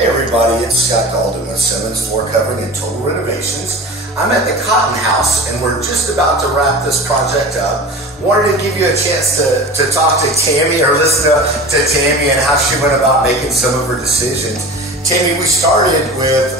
Hey everybody, it's Scott Dalton with Simmons Floorcovering and Total Renovations. I'm at the Cotton House and we're just about to wrap this project up. Wanted to give you a chance to talk to Tammy or listen to Tammy and how she went about making some of her decisions. Tammy, we started with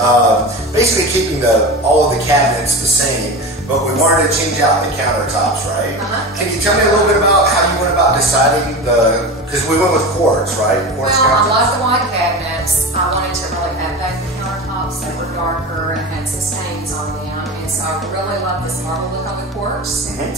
basically keeping all of the cabinets the same, but we wanted to change out the countertops, right? Can you tell me a little bit about how you went about deciding because we went with quartz, right? Quartz I love the white cabinets. I wanted to really add back the countertops that were darker and had some stains on them, and so I really love this marble look on the quartz. And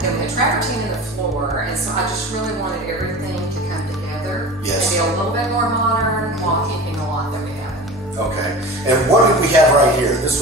then the travertine in the floor, and so I just really wanted everything to come together and be a little bit more modern while keeping a lot that we have in here. Okay. And what did we have right here? It was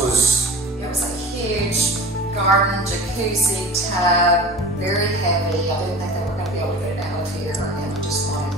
a huge garden jacuzzi tub, very heavy. I didn't think they were going to be able to get it out of here, and I just wanted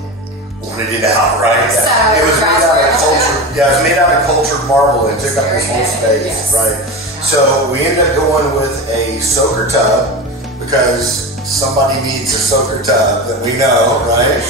it out, right? So it was made out of cultured. Yeah, it was made out of cultured marble and took up this whole space, right? So we ended up going with a soaker tub because somebody needs a soaker tub that we know, right?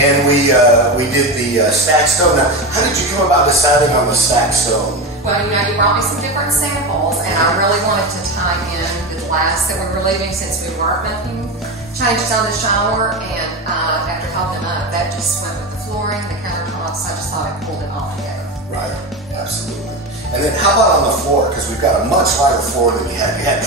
And we did the stacked stone. Now, how did you come about deciding on the stacked stone? Well, you brought me some different samples, and I really wanted to tie in the glass that we were leaving since we weren't making changes on the shower. And after helping up, that just went with the flooring, the countertops. I just thought it pulled it all together. Right, absolutely. And then how about on the floor? Because we've got a much lighter floor than we had. You had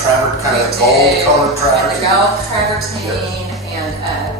kind of gold-colored travertine. The gold travertine, and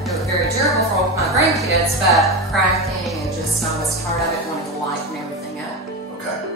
it was very durable for my grandkids, but cracking and just I was tired of it, wanting to lighten everything up. Okay.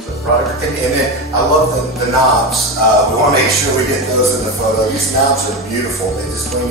So and then I love the knobs. We want to make sure we get those in the photo. These knobs are beautiful. They just bring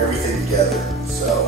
everything together. So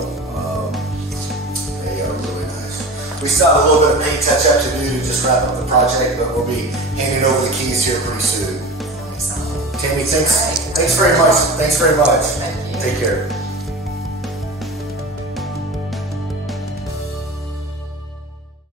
they are really nice. We still have a little bit of paint touch-up to do to just wrap up the project, but we'll be handing over the keys here pretty soon. Tammy, thanks very much. Thanks very much. Thank you. Take care.